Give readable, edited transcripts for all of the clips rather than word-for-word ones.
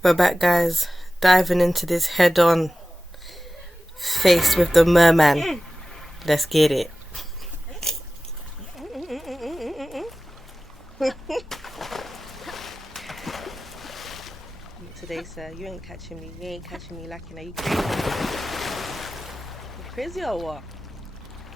We're back, guys, diving into this head on, faced with the merman. Let's get it. Today, sir, you ain't catching me. You ain't catching me lacking. Are you crazy? You crazy or what?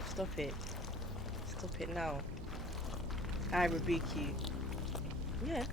Stop it. Stop it now. I rebuke you. Yeah.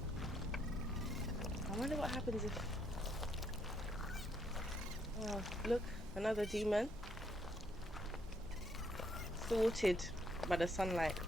I wonder what happens if... Oh, look, another demon. Thwarted by the sunlight.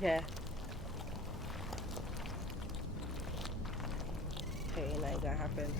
Yeah. Okay, that ain't gonna happen.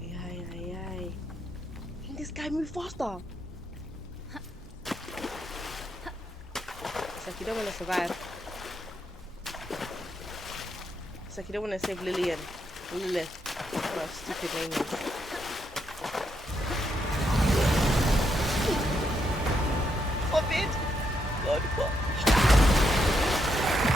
Yay. Can this guy move faster? It's like you don't want to survive. It's like you don't want to save Lillian. Lilith. What a stupid name is. Forbid! God, God.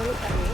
Look at me.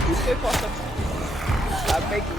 Please go faster. I beg you.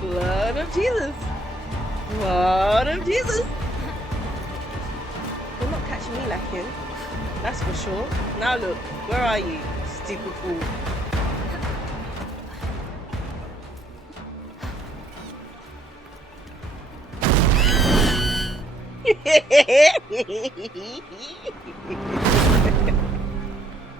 Blood of Jesus. Blood of Jesus. You're not catching me lacking. That's for sure. Now look, where are you, stupid fool?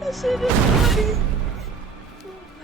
That shouldn't have been funny.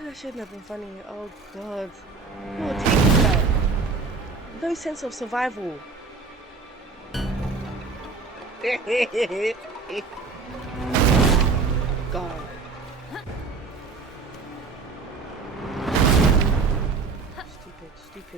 That shouldn't have been funny. Oh God. What take that? No sense of survival. God.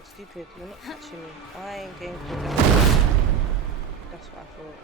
Stupid. You're not catching me. I ain't going for that. That's what I thought.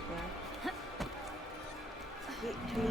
Okay. Hit me.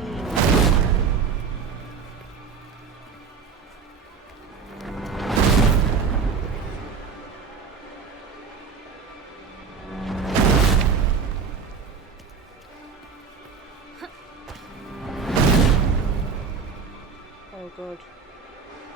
Oh God.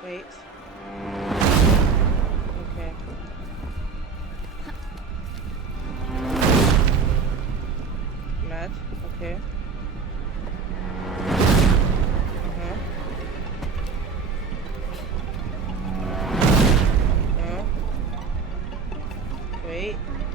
Wait. Okay. Mad. Okay.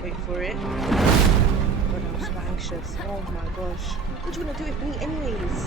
Wait for it. God, I'm so anxious. Oh my gosh. What do you want to do with me anyways?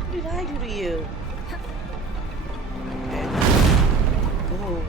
What did I do to you? Okay. Whoa.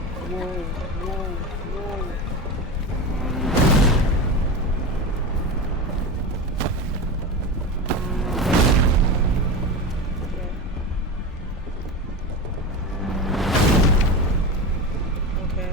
Okay.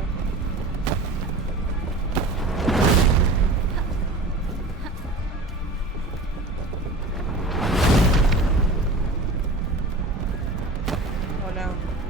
Oh no.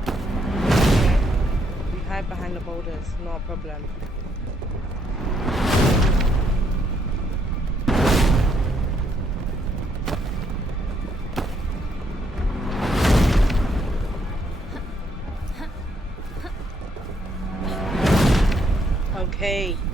Okay. We hide behind the boulders, no problem.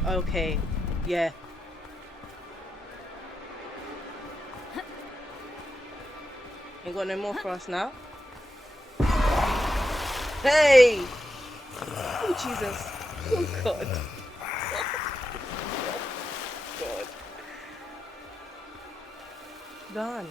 Okay. Yeah. Ain't got no more for us now. Hey! Oh, Jesus. Oh, God. God. Gone.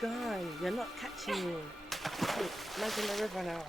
Gone. You're not catching me. Look, man's in the river now.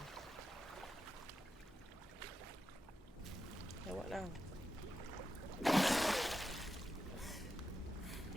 Yeah, what now?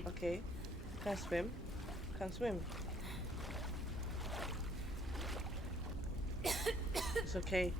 Okay. Can swim. Can swim. It's okay.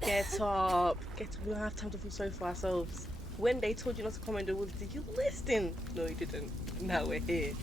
Get up. Get up. We don't have time to feel sorry for ourselves. When they told you not to come in the woods, did you listen? No, you didn't. Now we're here.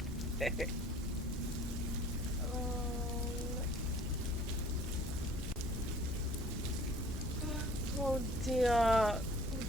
Oh dear.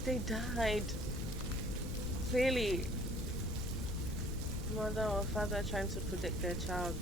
They died. Really? Mother or father trying to protect their child.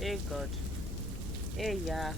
Hey God. Hey yeah.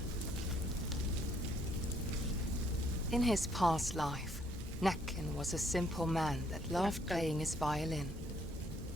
In his past life, Nakken was a simple man that loved playing his violin.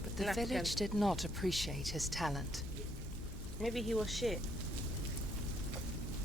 But the village did not appreciate his talent. Maybe he was shit.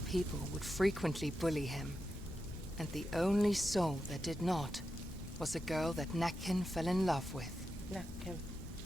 People would frequently bully him. And the only soul that did not was a girl that Nakken fell in love with. Nakken.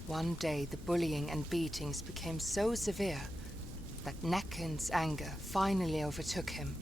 One day the bullying and beatings became so severe that Nakken's anger finally overtook him.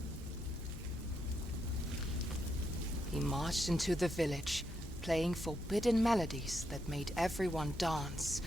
He marched into the village, playing forbidden melodies that made everyone dance,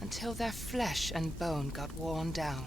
until their flesh and bone got worn down.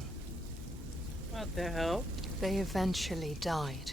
What the hell? They eventually died,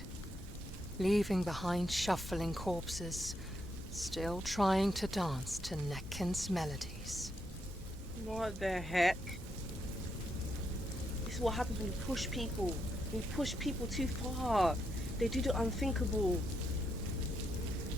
leaving behind shuffling corpses, still trying to dance to Nakken's melodies. What the heck? This is what happens when you push people. When you push people too far. They do the unthinkable.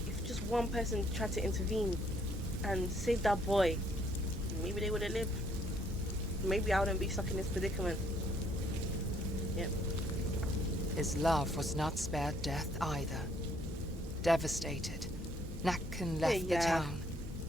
If just one person tried to intervene and save that boy, maybe they would have lived. Maybe I wouldn't be stuck in this predicament. Yep. His love was not spared death either. Devastated, Nakken left the town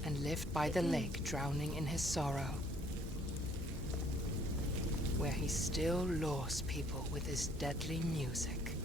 and lived by the lake, drowning in his sorrow, where he still lures people with his deadly music.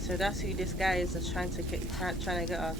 So that's who this guy is that's trying to get us.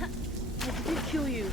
I didn't kill you.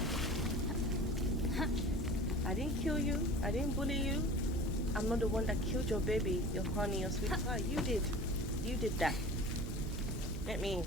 I didn't kill you. I didn't bully you. I'm not the one that killed your baby, your honey, your sweet pie. You did. You did that. Let me.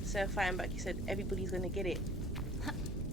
Instead of fighting back, you said everybody's gonna get it.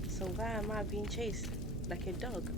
So why am I being chased like a dog?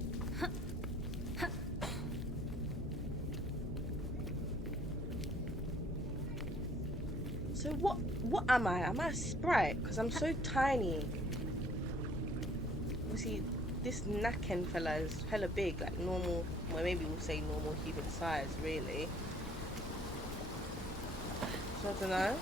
So what am I? Am I a sprite? Because I'm so tiny. You see, this Nakken fella is hella big, like normal, well maybe we'll say normal human size, really. So I don't know.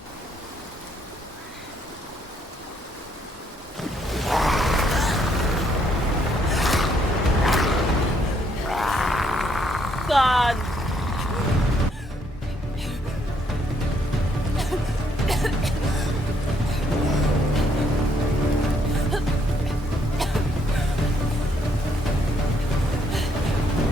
God!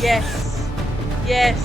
Yes. Yes.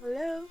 Hello?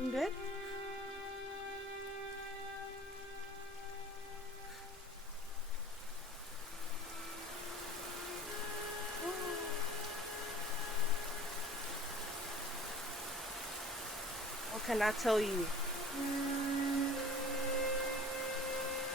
You good? What can I tell you?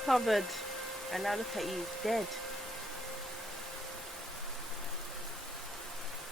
Covered. And now look at you, dead.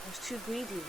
I was too greedy.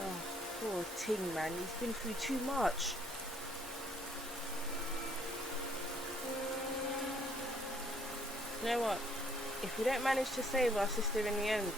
Oh, poor Ting, man. He's been through too much. You know what? If we don't manage to save our sister in the end,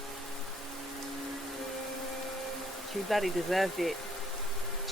He bloody deserved it.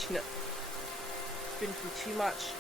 You know, been through too much.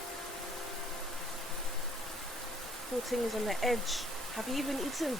Poor thing is on the edge. Have you even eaten?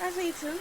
Has he eaten?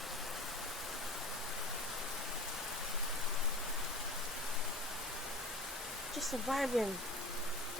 Just surviving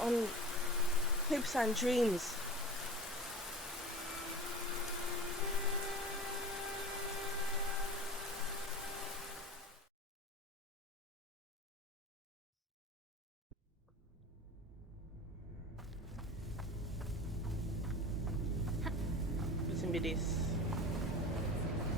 on hopes and dreams. Listen to this.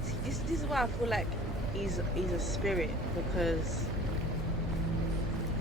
See, this is why I feel like he's a spirit, because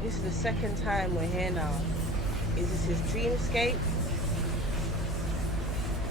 this is the second time we're here now. Is this his dreamscape?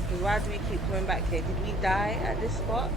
Because why do we keep coming back here? Did we die at this spot?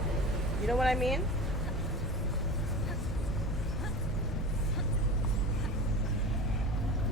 You know what I mean?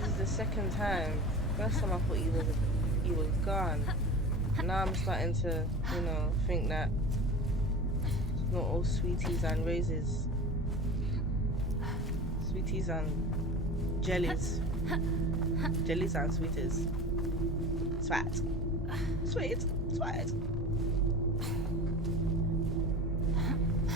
This is the second time. First time I thought he was gone. Now I'm starting to, you know, think that it's not all sweeties and roses. Sweeties and jellies. Jellies and sweeties. Sweet. Sweet. Sweet.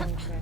Okay.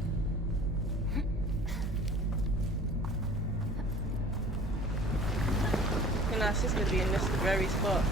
Can our sister be in this very spot?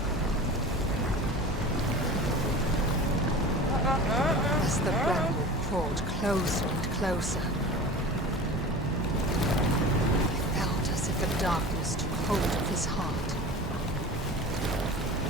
As the bramble crawled closer and closer, he felt as if the darkness took hold of his heart.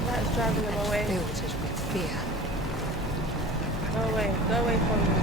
That is driving them away. Filled it with fear. Go away from me.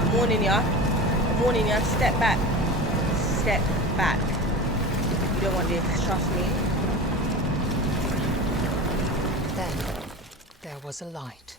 I'm warning ya, step back. Step back. You don't want this, trust me. Then there was a light.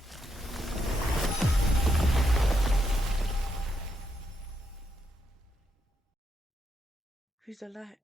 Who's the light?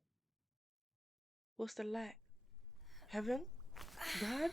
What's the light? Heaven? God?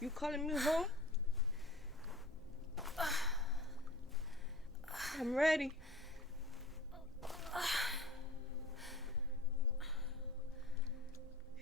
You calling me home? I'm ready.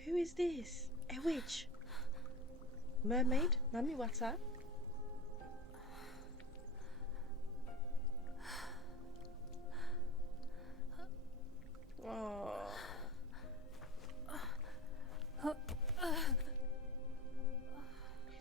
Who is this? A witch? Mermaid? Mami, what's up? Oh.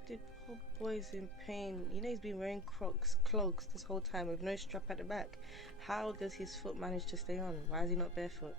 The poor boy's in pain. You know he's been wearing clogs this whole time with no strap at the back. How does his foot manage to stay on? Why is he not barefoot?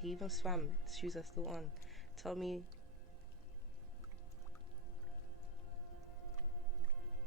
He even swam. His shoes are still on. Tell me.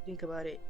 Think about it.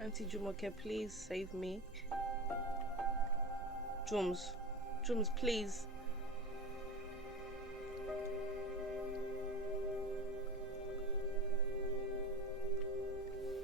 Auntie Jumoke, please save me. Jums, please.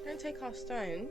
Don't take our stone.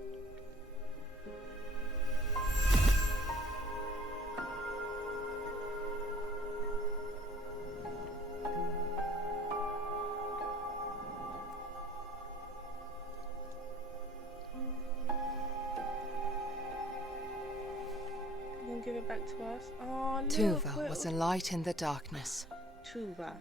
Give it back to us. Oh, look, Tuva was a light in the darkness. Tuva.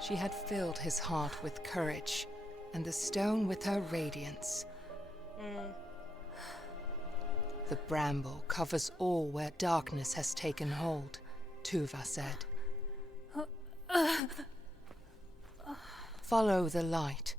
She had filled his heart with courage, and the stone with her radiance. The bramble covers all where darkness has taken hold, Tuva said. Follow the light.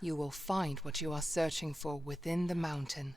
You will find what you are searching for within the mountain.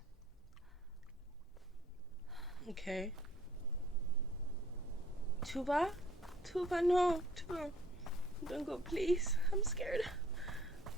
Okay. Tuva? Tuva, no. Tuva. Don't go, please. I'm scared.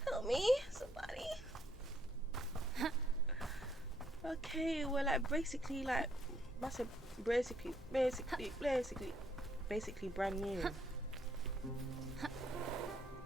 Help me, somebody. Okay, well, like, basically, like, massive, basically brand new.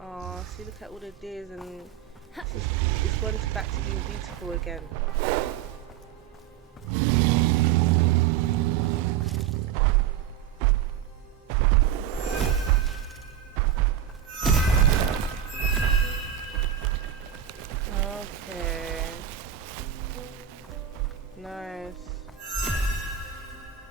Oh, see, look at all the days, and it's gone back to being beautiful again.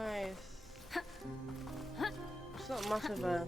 Nice. It's not much of a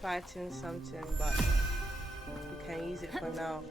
fighting something, but we can use it for now.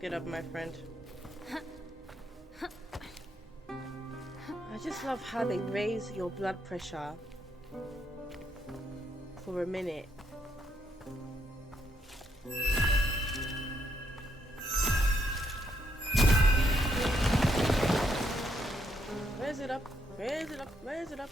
Get up, my friend. I just love how they raise your blood pressure for a minute. Raise it up, raise it up, raise it up,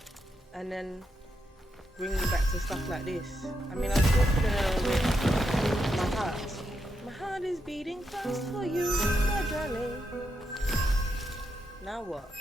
and then bring me back to stuff like this. I mean, I'm talking with my heart. My heart is beating fast for you, my darling. Now what?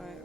Right.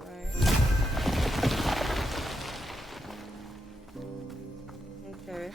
Okay.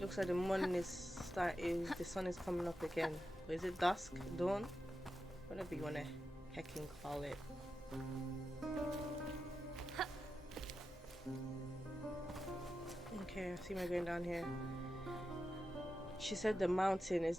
Looks like the morning is starting, the sun is coming up again. Or is it dusk? Dawn? Whatever you wanna heckin' call it. Okay, I see my going down here. She said the mountain is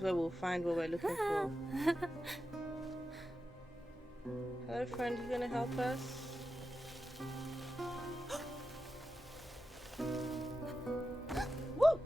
where we'll find what we're looking for. Hello friend, you gonna help us? Woo!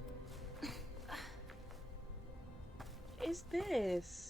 Is this?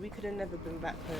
We could have never been back home.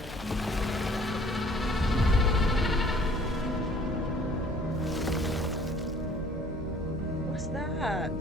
What's that?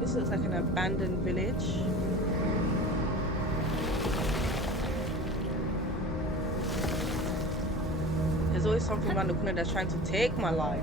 This looks like an abandoned village. There's always something around the corner that's trying to take my life.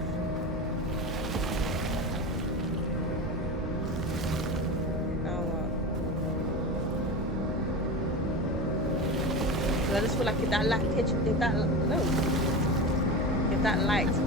I just feel like if that light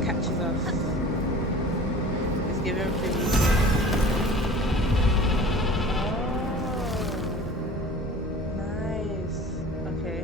catches us, it's giving things. Oh, nice. Okay.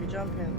Be jumping.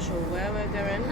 Sure where we're going.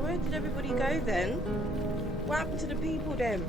Where did everybody go then? What happened to the people then?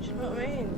Do you know what I mean?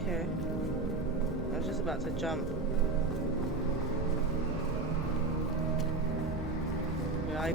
Okay. I was just about to jump. Yeah,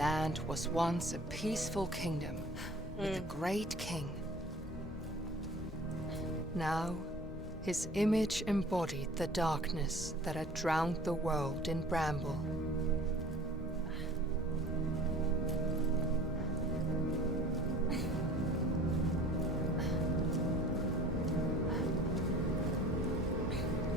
land was once a peaceful kingdom with a great king. Now, his image embodied the darkness that had drowned the world in Bramble.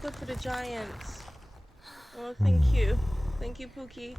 Go for the giants. Oh, thank you. Thank you, Pookie.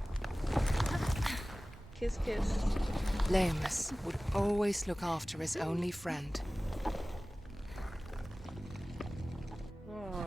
Kiss, kiss. Lemus would always look after his only friend. Aww.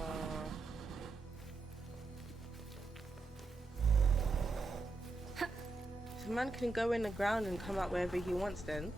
So man can go in the ground and come out wherever he wants then.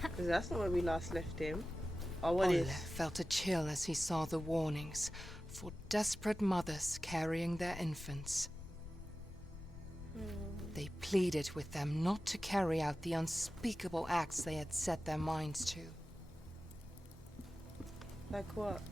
Because that's not where we last left him. Oh, what Olle is? felt a chill as he saw the warnings for desperate mothers carrying their infants. They pleaded with them not to carry out the unspeakable acts they had set their minds to. Like what?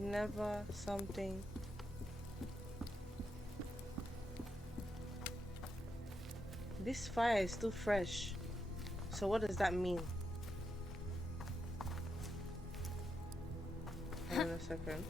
Never something. This fire is still fresh. So what does that mean? Hold on a second.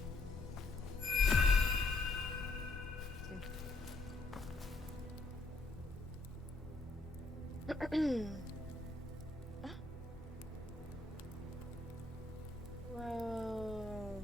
Wow.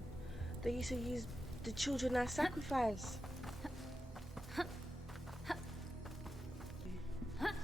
They used to use the children as sacrifice.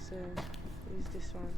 So, use this one.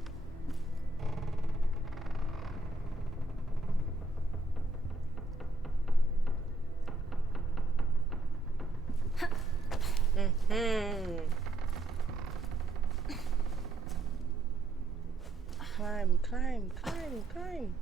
Climb, climb, climb, climb.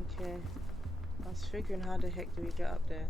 Okay. I was figuring how the heck do we get up there?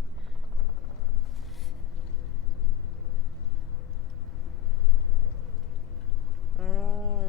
Oh,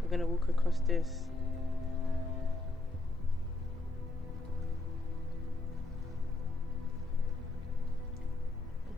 we're gonna walk across this.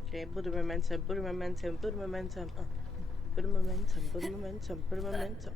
Okay, Buddha momentum, Buddha momentum, Buddha momentum. Buddha momentum, Buddha momentum, Buddha momentum.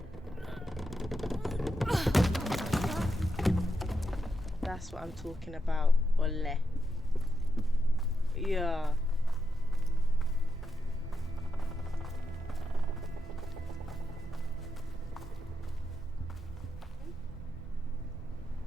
That's what I'm talking about, Olle. Yeah.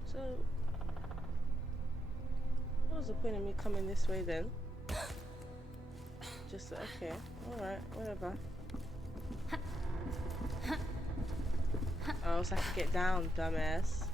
So, what was the point of me coming this way then? Just, okay, alright, whatever. Oh, so I can get down, dumbass.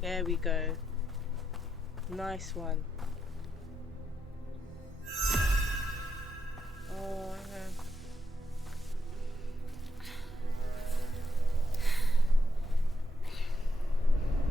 There we go. Nice one. Oh,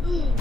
no.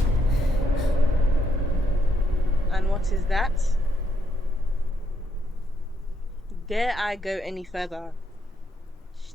And what is that? Dare I go any further?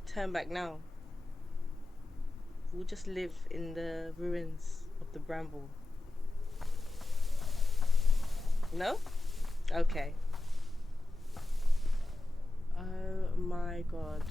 Turn back now. We'll just live in the ruins of the Bramble. No? Okay. Oh my god.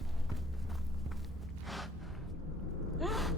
Ah!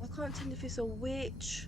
I can't tell if it's a witch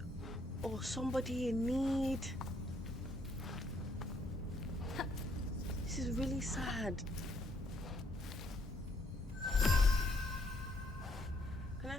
or somebody in need. This is really sad.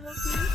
help you?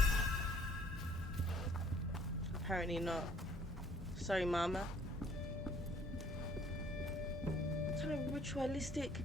Apparently not. Sorry, Mama. What kind of ritualistic?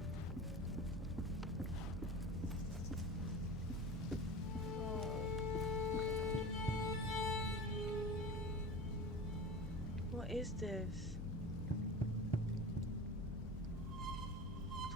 What is this?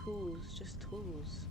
Tools, just tools.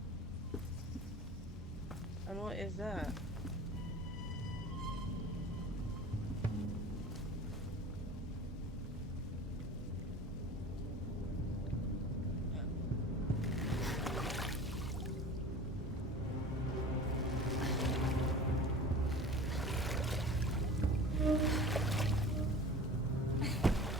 And what is that?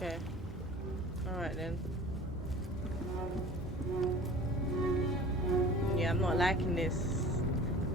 Okay. Alright then. Yeah, I'm not liking this.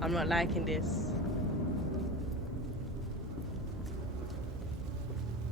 I'm not liking this.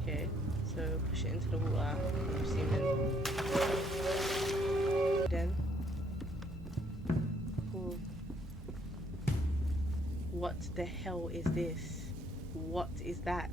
Okay, so push it into the water, I'm assuming. Then. Cool. What the hell is this? What is that?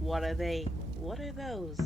What are they? What are those?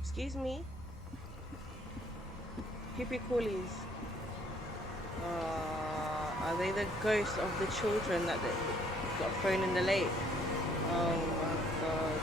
Excuse me? Creepy coolies. Are they the ghosts of the children that got thrown in the lake? Oh my god.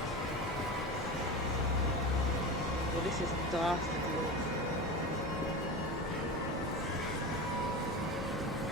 Well, this is dastardly.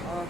Oh.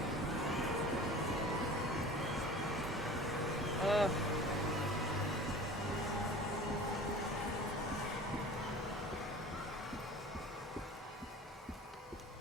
Oh.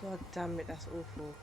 God damn it, that's awful.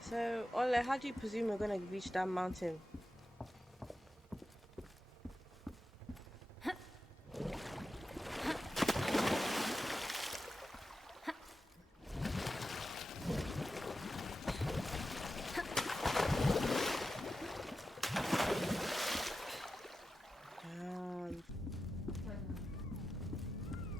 So, Olle, how do you presume we're gonna reach that mountain?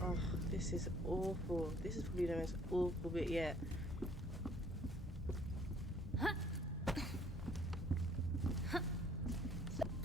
Oh, this is awful. This is probably the most awful bit yet.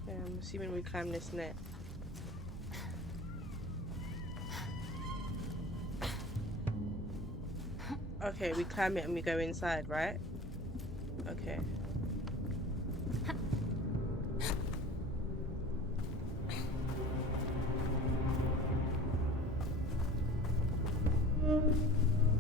Okay, I'm assuming we climb this net. Okay, we climb it and we go inside, right? Okay.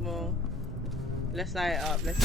Well, let's light it up. Let's.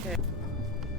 Okay.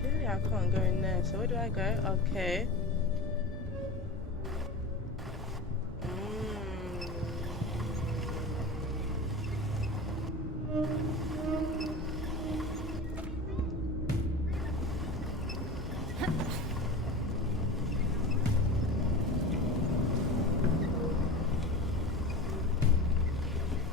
Clearly, I can't go in there. So where do I go? Okay.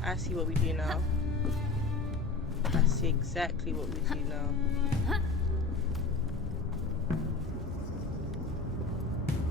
I see what we do now. I see exactly what we do now.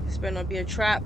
This better not be a trap.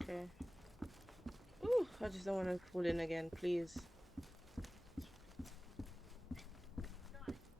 Okay. Ooh, I just don't want to fall in again, please.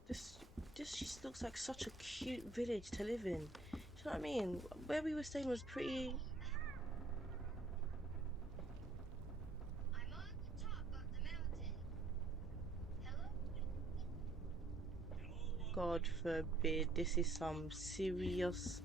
This just looks like such a cute village to live in. Do you know what I mean? Where we were staying was pretty. God forbid. This is some serious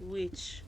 witch.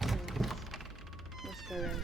What's going?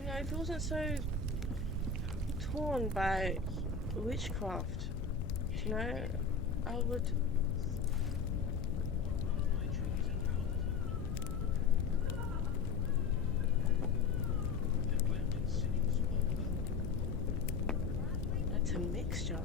You know, if it wasn't so torn by witchcraft, you know, I would. That's a mixture.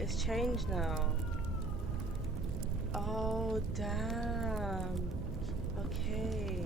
It's changed now. Oh damn. Okay.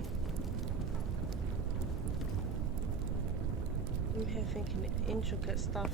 I'm here thinking intricate stuff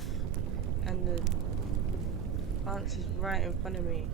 and the answer's right in front of me.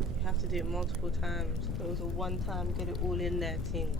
You have to do it multiple times. There was a one time get it all in there thing.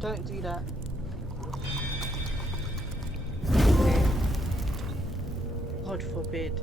Don't do that. Okay. God forbid.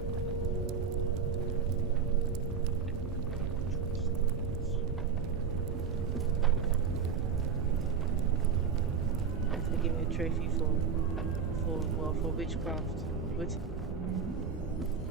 They give me a trophy for witchcraft.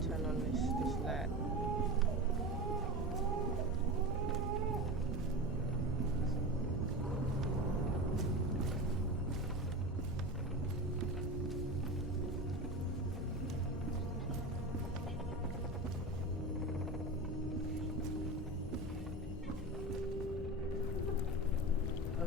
Turn on this light.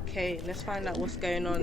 Okay, let's find out what's going on.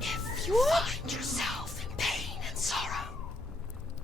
If you find yourself in pain and sorrow,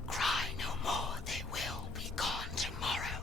cry no more, they will be gone tomorrow.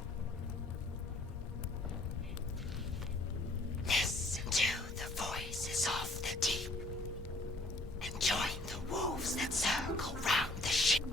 Listen to the voices of the deep, and join the wolves that circle round the ship.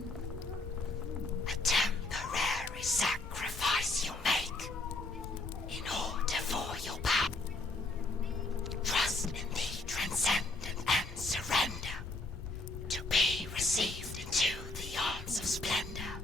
A temporary sacrifice you make, in order for your power. Trust in the transcendent and surrender, to be received into the arms of splendor.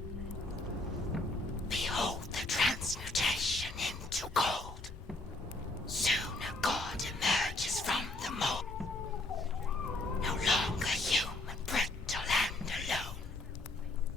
Behold the transmutation into gold. Soon a god emerges from the mold. No longer human, brittle and alone.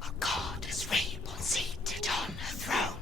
A goddess reborn, seated on her throne.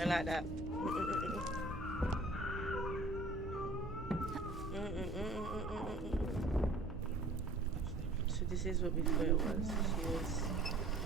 I like that. So this is what we thought it was.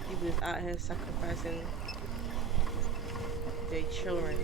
He was out here sacrificing their children.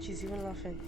She's even laughing.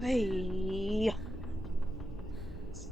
Hey. This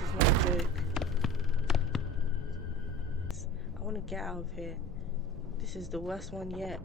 is not a joke. I want to get out of here. This is the worst one yet.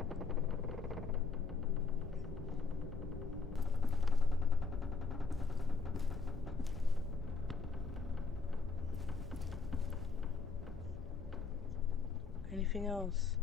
Anything else?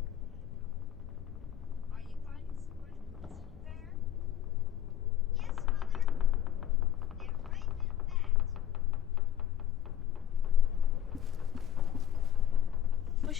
Are you finding some rifles there? Yes, Mother. They're right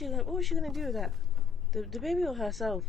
in that. What was she gonna do with that? The baby or herself?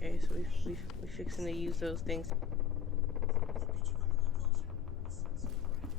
Okay, so we're fixing to use those things. Could you come a little closer? This smells so bright.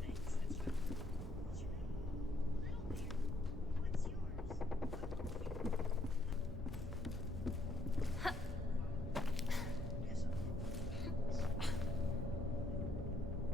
Thanks, that's fine. What's your name? Little Bear. What's yours?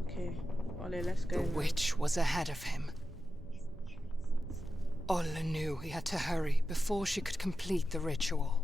Okay, Olle, let's go The now. witch was ahead of him. Olle knew he had to hurry before she could complete the ritual.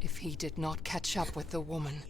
If he did not catch up with the woman,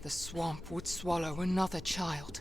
the swamp would swallow another child.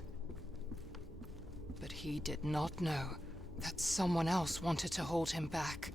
But he did not know that someone else wanted to hold him back.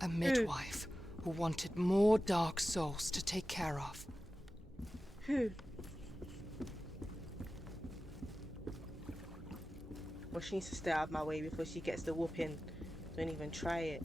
A midwife who wanted more dark souls to take care of. Who? Well, she needs to stay out of my way before she gets the whooping. Don't even try it.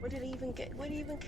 Where did he even get? Where did he even?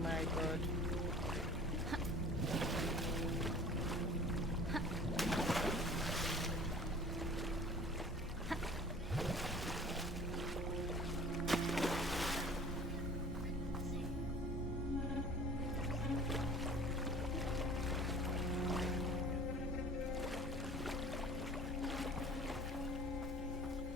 My God.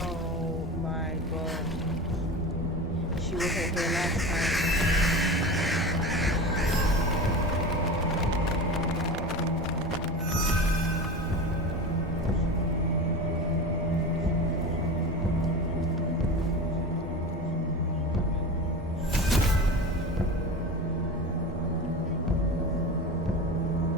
Oh my God. She wasn't here last time.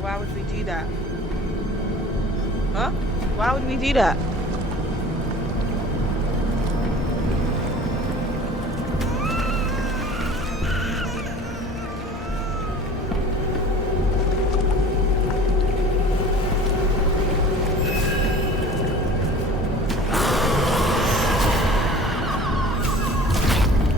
Why would we do that? Huh? Why would we do that?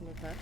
messing with her.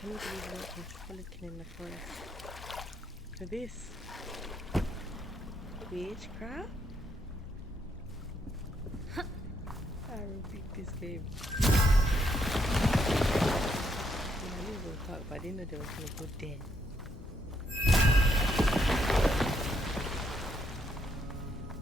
Can you believe what I'm frolicking in the forest? For this? Witchcraft? I repeat this game. I knew it was dark, but I didn't know there was gonna go there.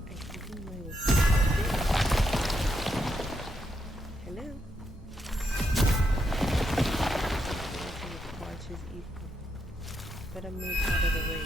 I didn't know it was gonna go there. Hello? Is equal. Better move out of the way.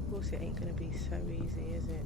Of course it ain't gonna be so easy, is it?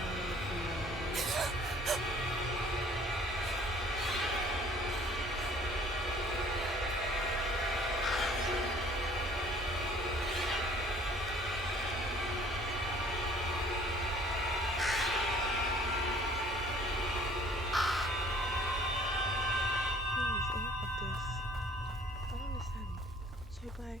guy.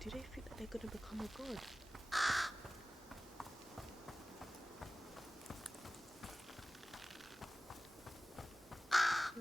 Do they think that they're gonna become a god?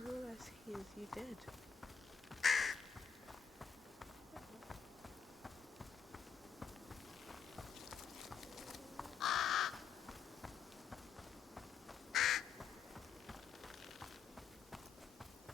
All I see is you dead.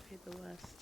You're the worst.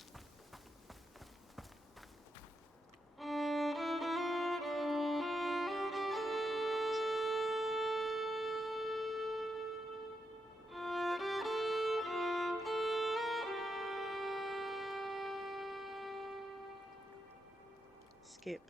Skip.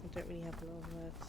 I don't really have a lot of words.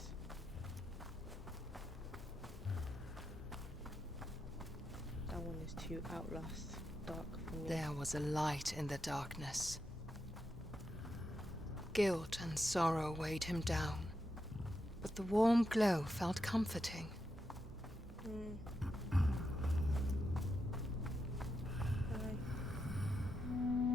That one is too outlast dark for me. There was a light in the darkness. Guilt and sorrow weighed him down, but the warm glow felt comforting.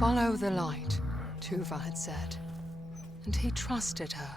Follow the light, Tuva had said, and he trusted her.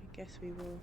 I guess we will.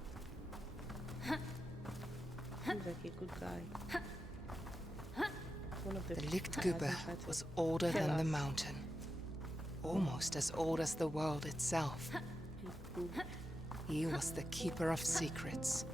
Seems like a good guy. One of The people Lichtgubbe that hasn't tried to was older kill than the us. mountain, almost as old as the world itself. He was the keeper of secrets,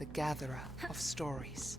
the gatherer of stories.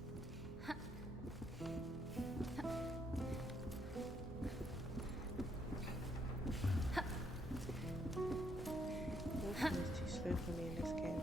Walking is too slow for me in this game.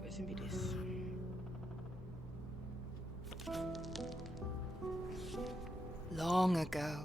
Where's gonna be this? Long ago,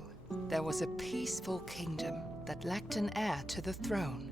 there was a peaceful kingdom that lacked an heir to the throne.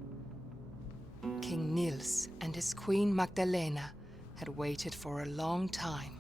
King Niels and his queen Magdalena had waited for a long time.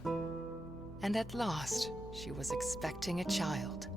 And at last, she was expecting a child.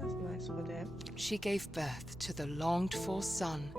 That's nice for them. She gave birth to the longed-for son,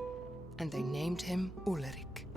and they named him Ulrich.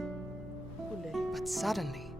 Olle. But suddenly,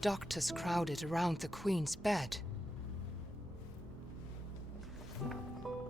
doctors crowded around the queen's bed.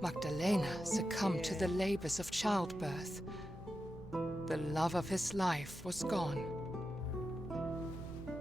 Magdalena succumbed to the labors of childbirth. The love of his life was gone.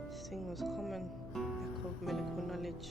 This thing was common. Lack of medical knowledge.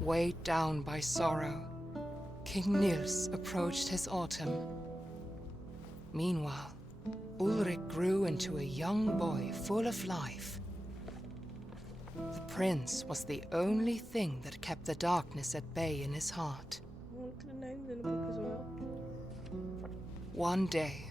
Weighed down by sorrow, King Niels approached his autumn. Meanwhile, Ulrich grew into a young boy full of life. The prince was the only thing that kept the darkness at bay in his heart. Oh, look at the names in the book as well. One day,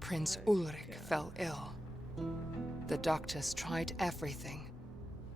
Prince Ulrich fell ill. The doctors tried everything,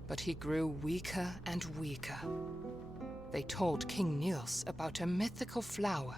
but he grew weaker and weaker. They told King Niels about a mythical flower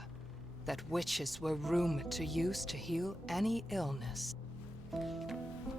that witches were rumored to use to heal any illness.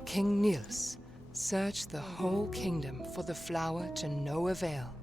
King Niels searched the whole kingdom for the flower to no avail,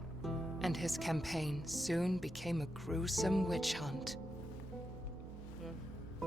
and his campaign soon became a gruesome witch hunt. He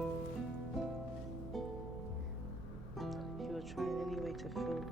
was trying anyway to feel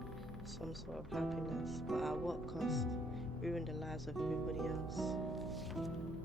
some sort of happiness, but at what cost? ruin the lives of everybody else.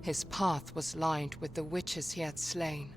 His path was lined with the witches he had slain,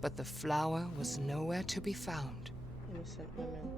but the flower was nowhere to be found. Innocent women,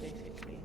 basically.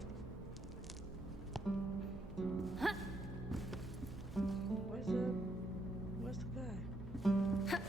Where's the guy?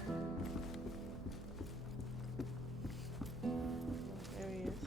There he is.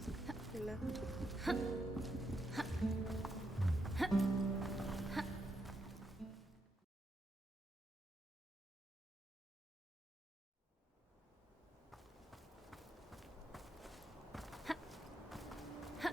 He left.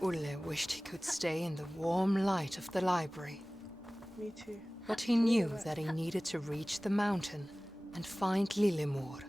Olle wished he could stay in the warm light of the library, Me too. but he knew that he needed to reach the mountain and find Lillemor.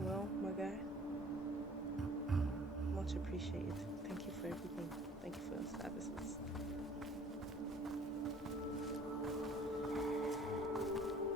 Well, my guy, much appreciated. Thank you for everything. Thank you for your services.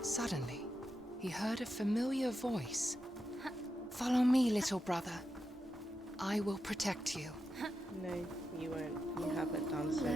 Suddenly, he heard a familiar voice. "Follow me, little brother. I will protect you." No, you won't. You haven't done so.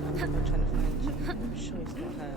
I'm trying to find you. I'm sure it's not her.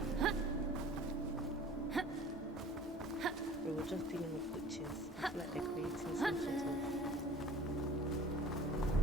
We were just dealing with witches. I feel like they're creating some sort of...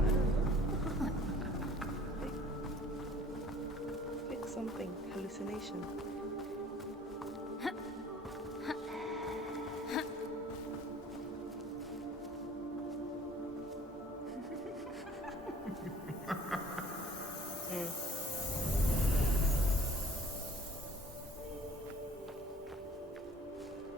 I don't know. Fix something. Hallucination.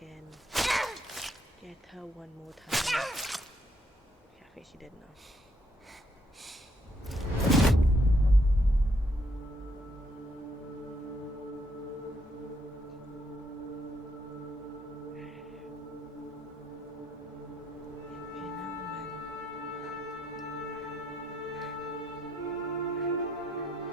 again. Get her one more time. Okay, I think she did now.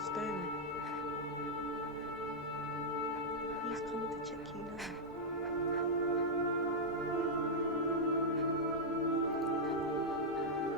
Stone. He's coming to check you now.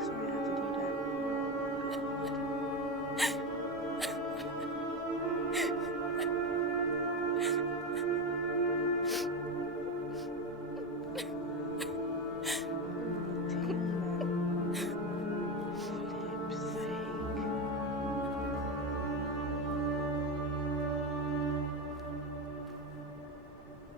Sorry I had to do that.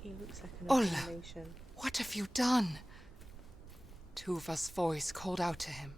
He looks like an Olle. abomination. What have you done? Tuva's voice called out to him.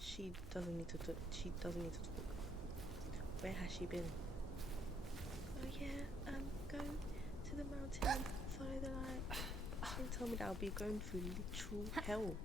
She doesn't need to talk. She doesn't need to talk. Where has she been? Oh yeah, I'm going to the mountain. Follow the light. She didn't tell me that I'll be going through literal hell.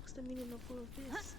What's the meaning of all of this?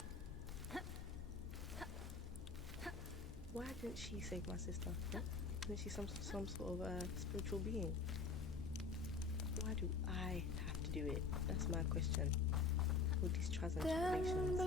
Why didn't she save my sister? Huh? Isn't she some sort of spiritual being? Why do I have to do it? That's my question. All these trials and tribulations. I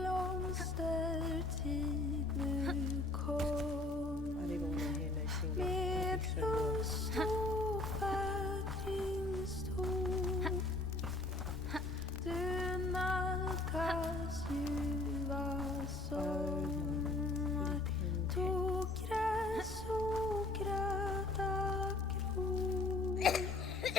don't even want to hear no singing. I'll be so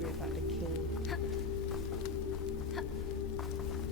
about the king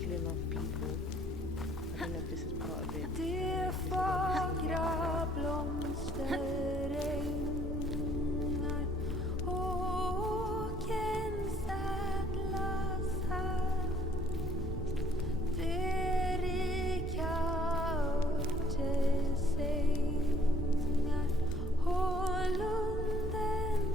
killing off people. I don't know if this is part of it.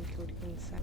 being killed inside.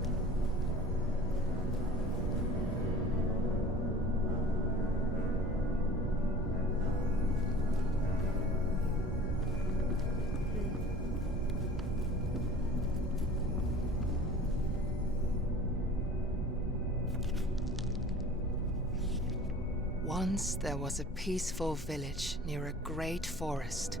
Once there was a peaceful village near a great forest.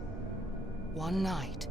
One night,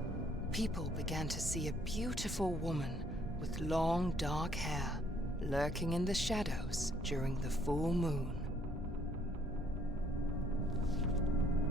people began to see a beautiful woman with long dark hair lurking in the shadows during the full moon.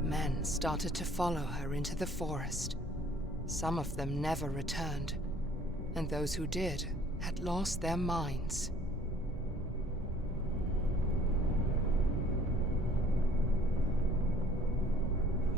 Men started to follow her into the forest. Some of them never returned, and those who did had lost their minds.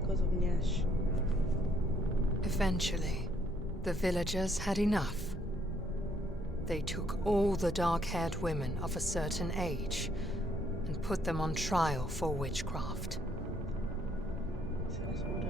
Because of Nyash. Eventually, the villagers had enough. They took all the dark-haired women of a certain age and put them on trial for witchcraft. So that's all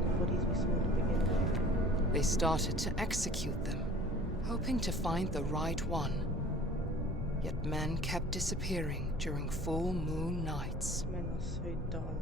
the bodies we saw in the beginning. They started to execute them, hoping to find the right one. Yet men kept disappearing during full moon nights. Men are so dumb.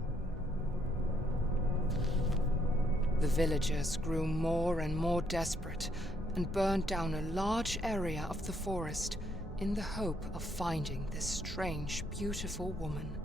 The villagers grew more and more desperate and burned down a large area of the forest in the hope of finding this strange, beautiful woman,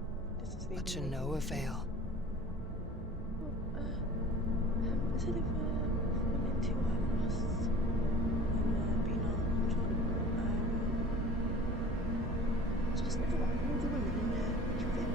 but to no avail. Instead of falling into lusts and being out of control, just thought all the women in there killed him.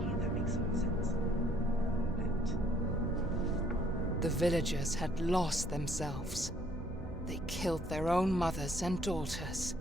Yeah, that makes some sense. The villagers had lost themselves. They killed their own mothers and daughters.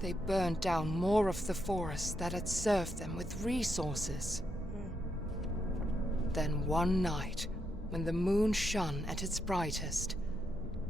They burned down more of the forest that had served them with resources. Then one night, when the moon shone at its brightest,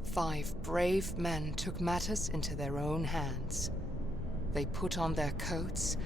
5 brave men took matters into their own hands. They put on their coats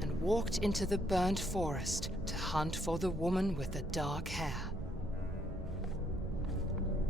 and walked into the burnt forest to hunt for the woman with the dark hair.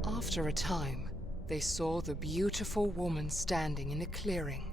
After a time, they saw the beautiful woman standing in a clearing.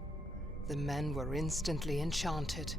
The men were instantly enchanted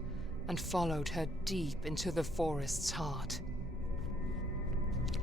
and followed her deep into the forest's heart.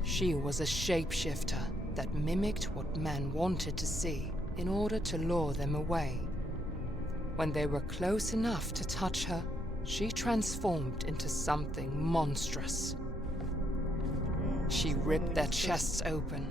She was a shapeshifter that mimicked what men wanted to see in order to lure them away. When they were close enough to touch her, she transformed into something monstrous. She ripped their chests open,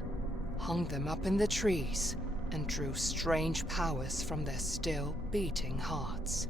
hung them up in the trees, and drew strange powers from their still beating hearts.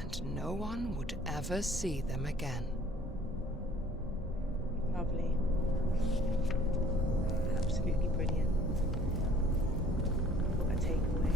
And no one would ever see them again. Lovely. Absolutely brilliant. What a takeaway.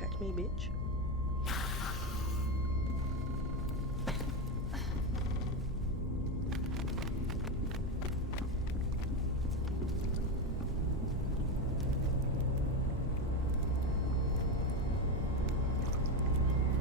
catch me, bitch.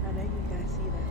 I know you guys see that.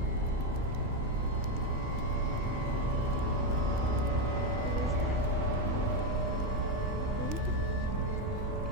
Who is that?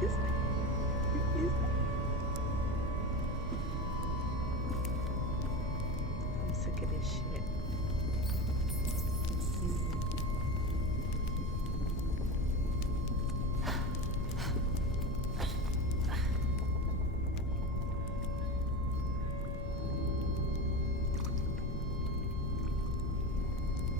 Who is that? Who is that? I'm sick of this shit.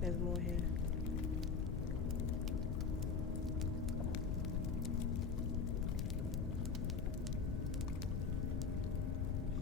There's more here.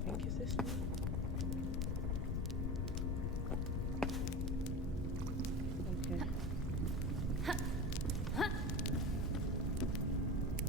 I think it's this one. Okay.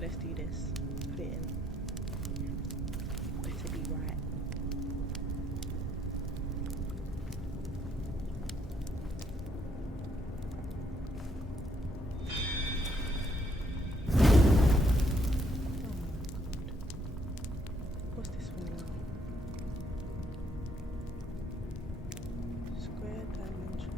Let's do this. Put it in. Better be right.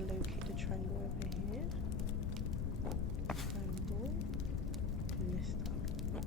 Locate the triangle over here. Triangle. And this stuff.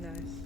Nice.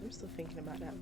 I'm still thinking about that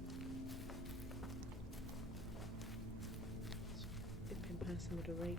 flipping person with a rake.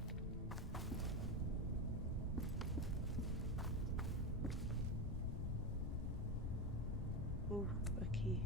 Ooh, a key.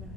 Nice.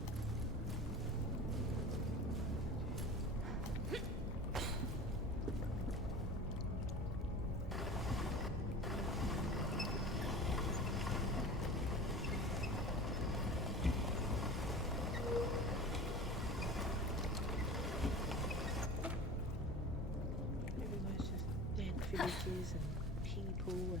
Villages and people and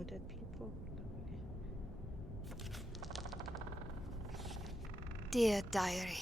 more dead people. Dear diary,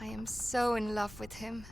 I am so in love with him.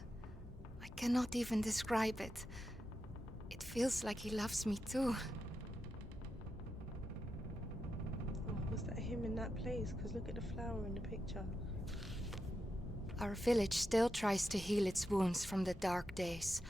I cannot even describe it. It feels like he loves me too. Oh, was that him in that place? Because look at the flower in the picture. Our village still tries to heal its wounds from the dark days.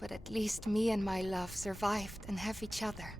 But at least me and my love survived and have each other.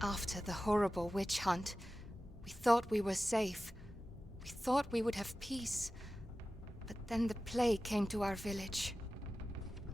After the horrible witch hunt, we thought we were safe. We thought we would have peace. But then the plague came to our village.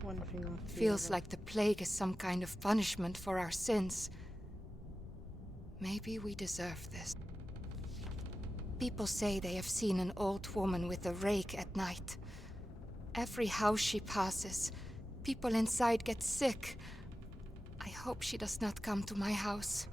One thing after the Feels other. like the plague is some kind of punishment for our sins. Maybe we deserve this. People say they have seen an old woman with a rake at night. Every house she passes, people inside get sick. I hope she does not come to my house.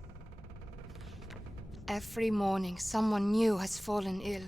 Every morning, someone new has fallen ill,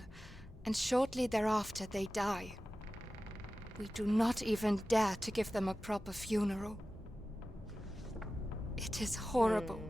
and shortly thereafter they die. We do not even dare to give them a proper funeral. It is horrible.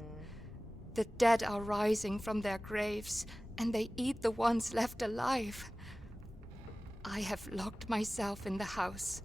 The dead are rising from their graves, and they eat the ones left alive. I have locked myself in the house.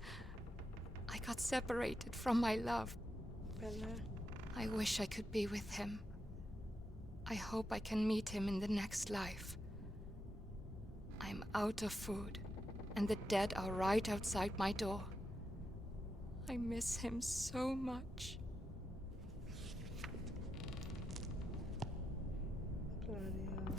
I got separated from my love. Bella. I wish I could be with him. I hope I can meet him in the next life. I'm out of food, and the dead are right outside my door. I miss him so much. Bloody hell.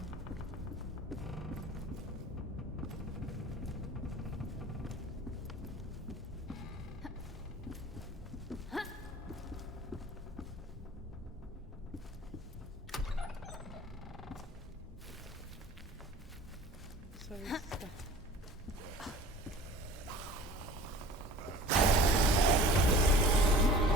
Sorry, sister.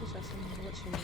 Looks like someone watching me.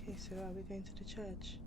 Okay, so are we going to the church?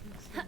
Let's see.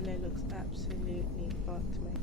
Olle looks absolutely fucked, mate.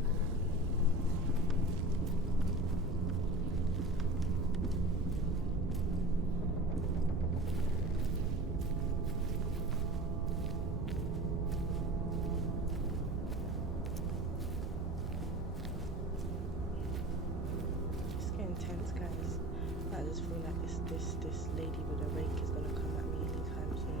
feel like this lady with a rake is gonna come at me anytime soon.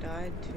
Died to.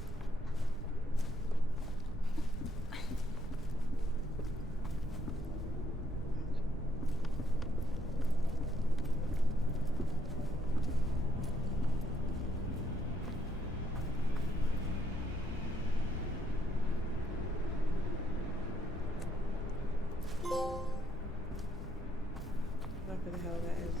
Whatever the hell that is.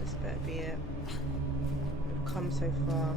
This better be it. We've come so far,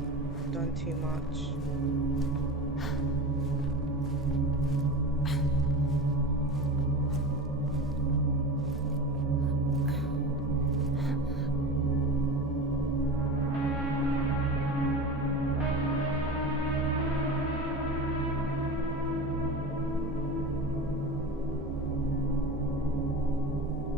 done too much.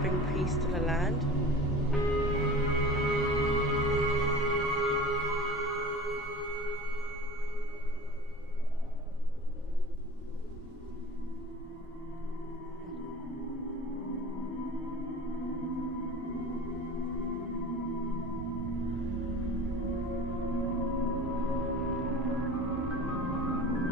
bring peace to the land.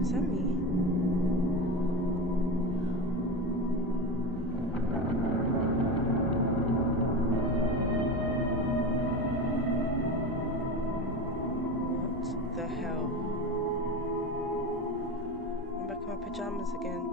Is that me? What the hell? I'm back in my pajamas again.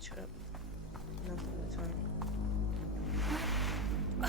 Shut up. None of the time. I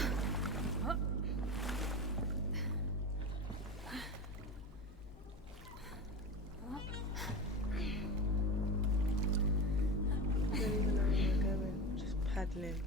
don't even know where we're going. Just paddling.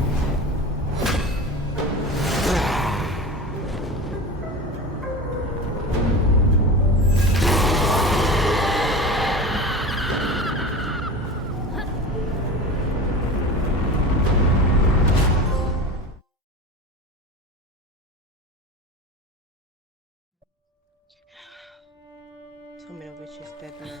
Tell me the witch is dead now.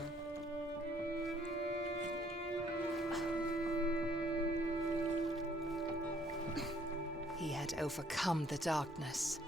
He had overcome the darkness.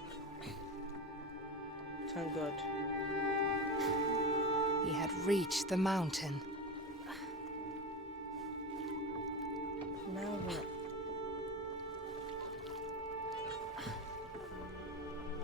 Thank God. He had reached the mountain. Now what?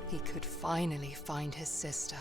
He could finally find his sister.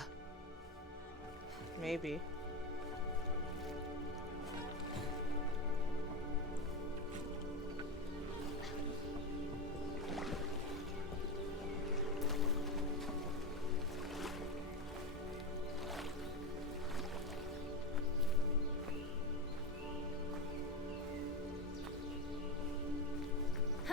Maybe.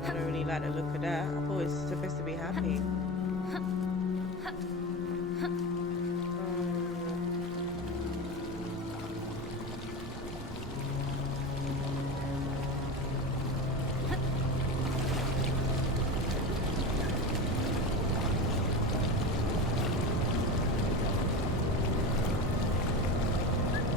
I don't really like the look of that. I thought it's supposed to be happy.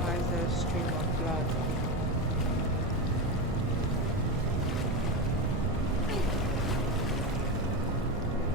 Why is there a stream of blood?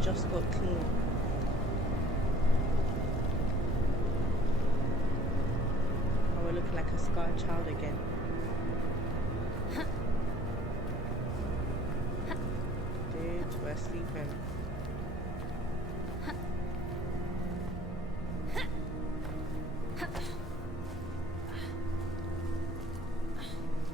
Just got clean. Oh, we're looking like a scarred child again. Dude, we're sleeping.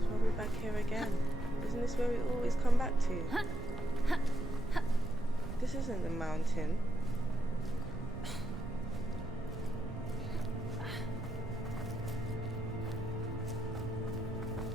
So are we back here again? Isn't this where we always come back to? This isn't the mountain.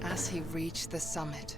As he reached the summit,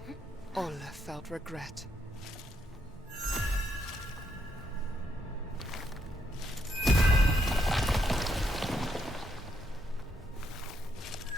Olle felt regret.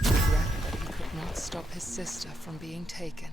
Regret that he could not stop his sister from being taken.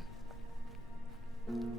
Regret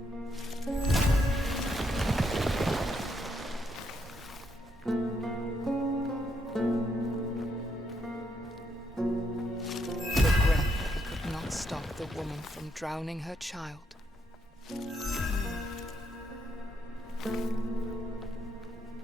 that he could not stop the woman from drowning her child.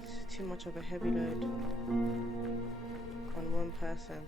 It's too much of a heavy load on one person.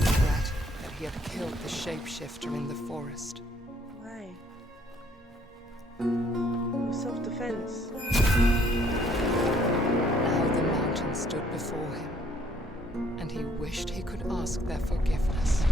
Regret that he had killed the shapeshifter in the forest. Why? It was self-defense. Now the mountain stood before him, and he wished he could ask their forgiveness.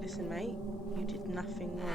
Listen, mate, you did nothing wrong.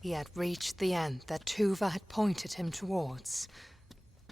He had reached the end that Tuva had pointed him towards.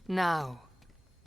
Now,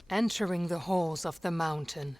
entering the halls of the mountain,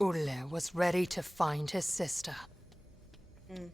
Olle was ready to find his sister. Bad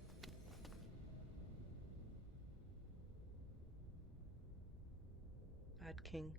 king.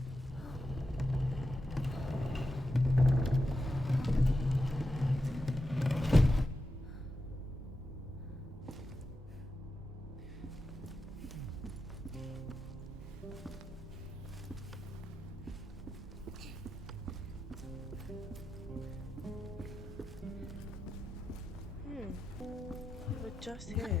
just here?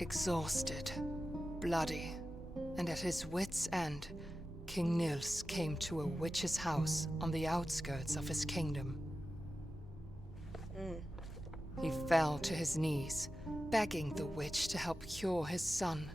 Exhausted, bloody, and at his wits' end, King Nils came to a witch's house on the outskirts of his kingdom. He fell to his knees, begging the witch to help cure his son,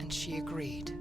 and she agreed.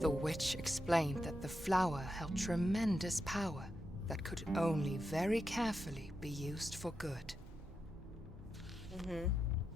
The witch explained that the flower held tremendous power that could only very carefully be used for good.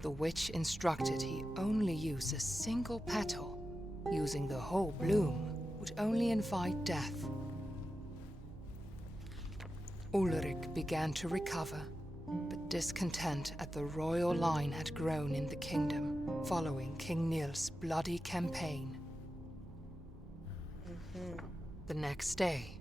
The witch instructed he only use a single petal. Using the whole bloom would only invite death. Ulrich began to recover, but discontent at the royal line had grown in the kingdom following King Nils' bloody campaign. The next day,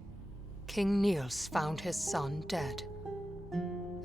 King Nils found his son dead,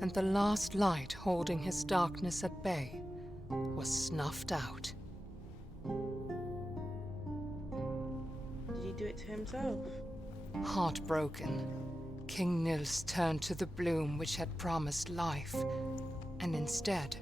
and the last light holding his darkness at bay was snuffed out. Did he do it to himself? Heartbroken, King Nils turned to the bloom which had promised life, and instead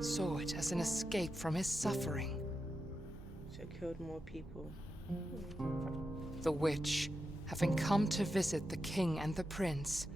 saw it as an escape from his suffering. So it killed more people. The witch, having come to visit the king and the prince,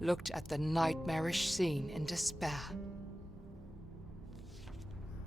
looked at the nightmarish scene in despair.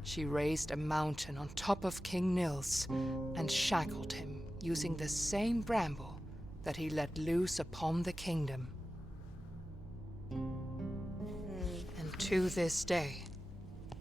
She raised a mountain on top of King Nils and shackled him using the same bramble that he let loose upon the kingdom. And to this day,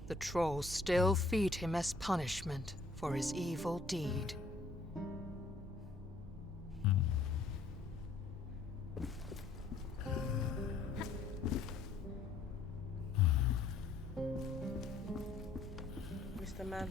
the trolls still feed him as punishment for his evil deed. Mr. Man,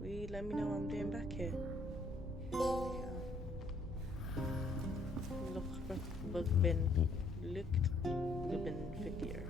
will you let me know what I'm doing back here? Lukt figure.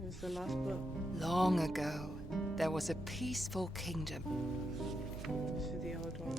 This is the last book. Long ago, there was a peaceful kingdom. This is the old one.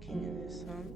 King and his son.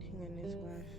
King and his wife.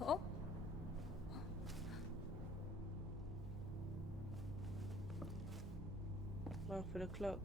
Oh, Well, for the clock.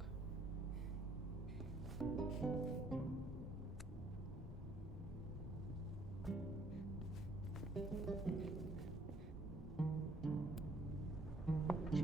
Okay.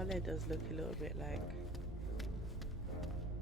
Olle does look a little bit like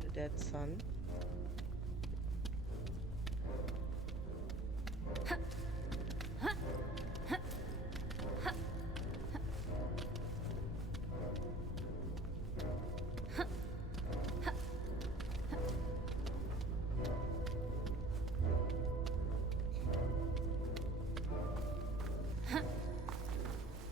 the dead son.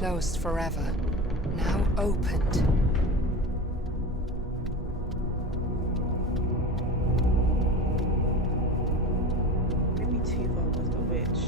Closed forever, now opened. Maybe Tuva was the witch.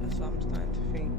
That's what I'm starting to think.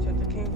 Is that the king?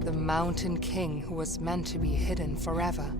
The Mountain King, who was meant to be hidden forever,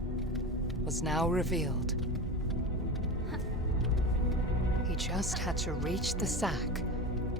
was now revealed. He just had to reach the sack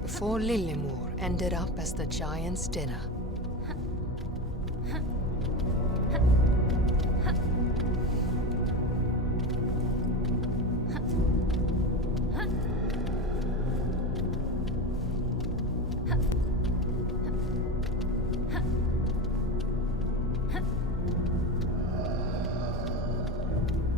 before Lillemor ended up as the giant's dinner.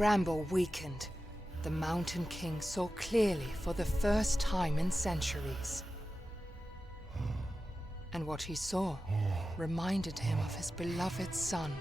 bramble weakened, the Mountain King saw clearly for the first time in centuries. And what he saw reminded him of his beloved son.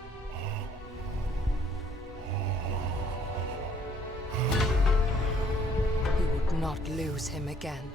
He would not lose him again.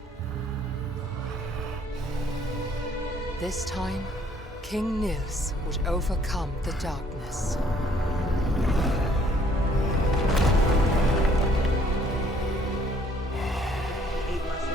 This time, King Nils would overcome the darkness. He ate my sister.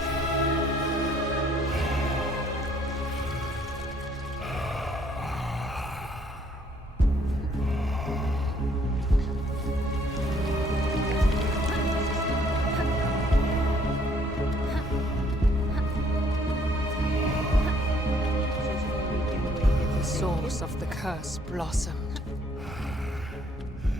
The source of the curse blossomed.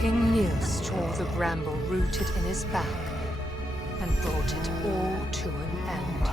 King Niels tore the bramble rooted in his back and brought it all to an end.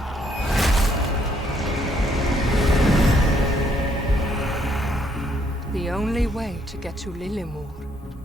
The only way to get to Lillemor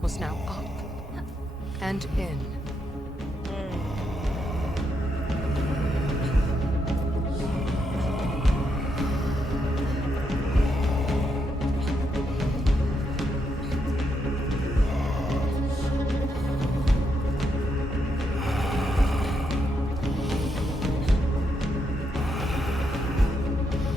was now up and in.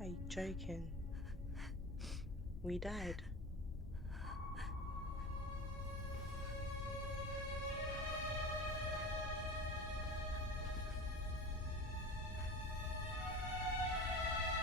Are you joking? We died.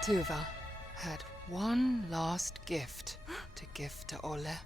Tuva had one last gift to give to Olle.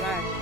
Life.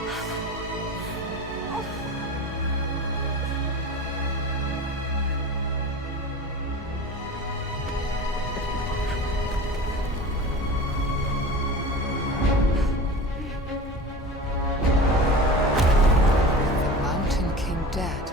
The Mountain King dead,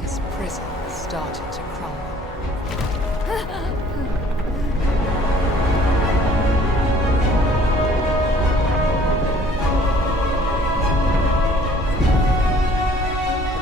his prison started to crumble.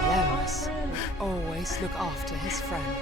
Lemus would always look after his friend.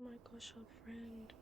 Oh my gosh, our friend.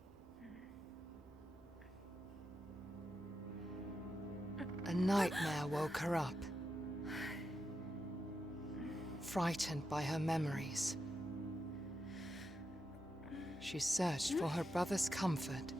A nightmare woke her up. frightened by her memories. She searched for her brother's comfort,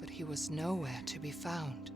but he was nowhere to be found.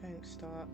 Don't start.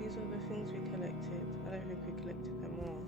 These are the things we collected. I don't think we collected them all.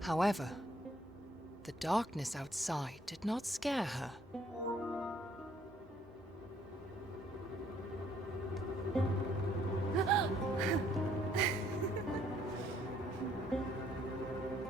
However, the darkness outside did not scare her.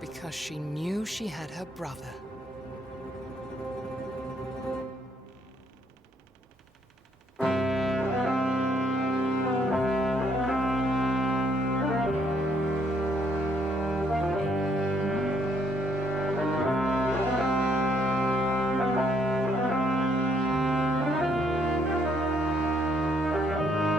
Because she knew she had her brother.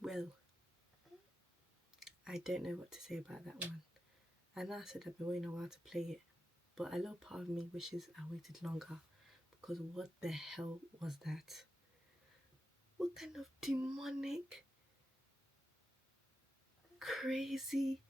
Well, I don't know what to say about that one. I know I said I've been waiting a while to play it, but a little part of me wishes I waited longer, because what the hell was that? What kind of demonic, crazy...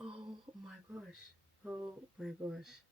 Oh my gosh. Oh my gosh.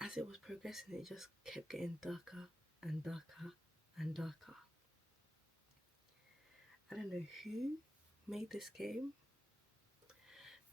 As it was progressing, it just kept getting darker and darker and darker. I don't know who made this game.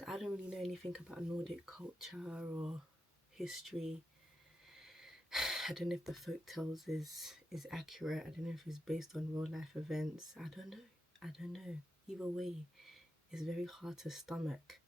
I don't really know anything about Nordic culture or history. I don't know if the folk tales is accurate. I don't know if it's based on real life events. I don't know. Either way, it's very hard to stomach.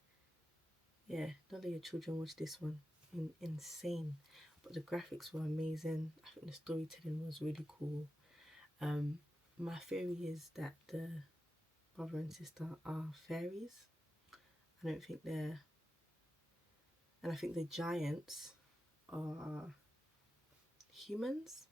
Yeah, don't let your children watch this one. Insane. But the graphics were amazing. I think the storytelling was really cool. My theory is that the brother and sister are fairies. I don't think they're... And I think the giants are humans.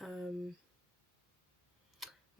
I mean,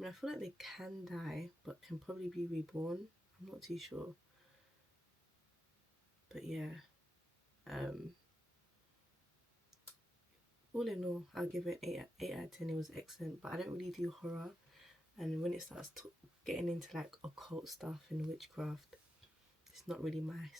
I feel like they can die, but can probably be reborn. I'm not too sure. But yeah. All in all, I'll give it 8 out of 10. It was excellent, but I don't really do horror. And when it starts getting into like occult stuff and witchcraft, it's not really my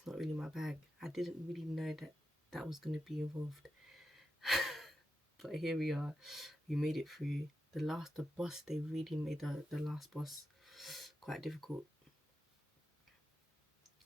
bag. I didn't really know that was going to be involved. But here we are. We made it through. The boss, they really made the last boss quite difficult.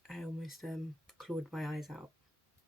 I almost clawed my eyes out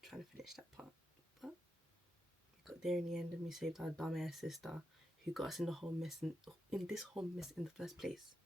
trying to finish that part. But we got there in the end, and we saved our dumbass sister who got us in the whole mess, in this whole mess in the first place.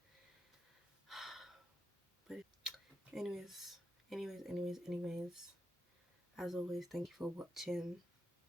But anyways, as always, thank you for watching,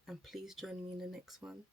and please join me in the next one.